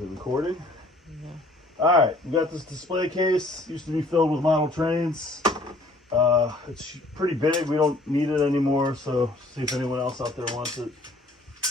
Is it recording? Yeah. All right, we got this display case. Used to be filled with model trains. It's pretty big. We don't need it anymore, so see if anyone else out there wants it.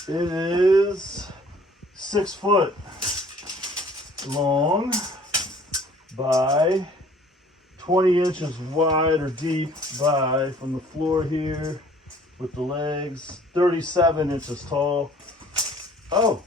It is 6 foot long by 20 inches wide or deep by, from the floor here with the legs, 37 inches tall. Oh,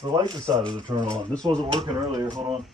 the light decided to turn on. This wasn't working earlier. Hold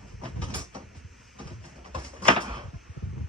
on.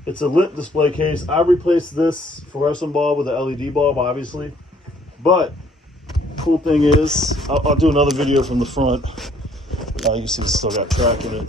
It's a lit display case. I replaced this fluorescent bulb with an LED bulb, obviously. But cool thing is, I'll do another video from the front. You can see it's still got track in it.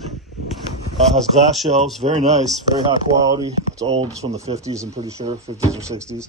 Has glass shelves, very nice, very high quality. It's old, it's from the 50s, I'm pretty sure, 50s or 60s.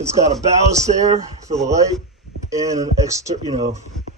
It's got a ballast there for the light and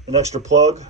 an extra plug.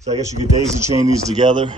So I guess you could daisy chain these together.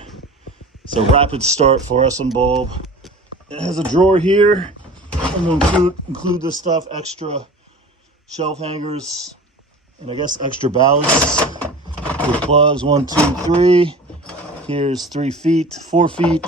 It's a rapid start fluorescent bulb. It has a drawer here. I'm gonna include this stuff, extra shelf hangers, and I guess extra ballasts with plugs. 1, 2, 3. Here's 3 feet, 4 feet.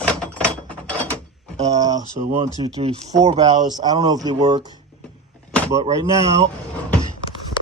So 1, 2, 3, 4 ballasts. I don't know if they work, but right now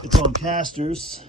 it's on casters.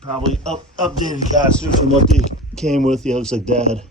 Probably updated casters from what they came with. Yeah, it looks like Dad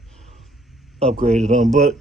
upgraded them, but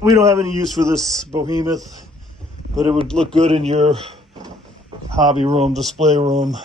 we don't have any use for this behemoth. But it would look good in your hobby room, display room,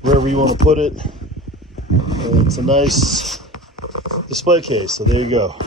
wherever you want to put it. And it's a nice display case, so there you go.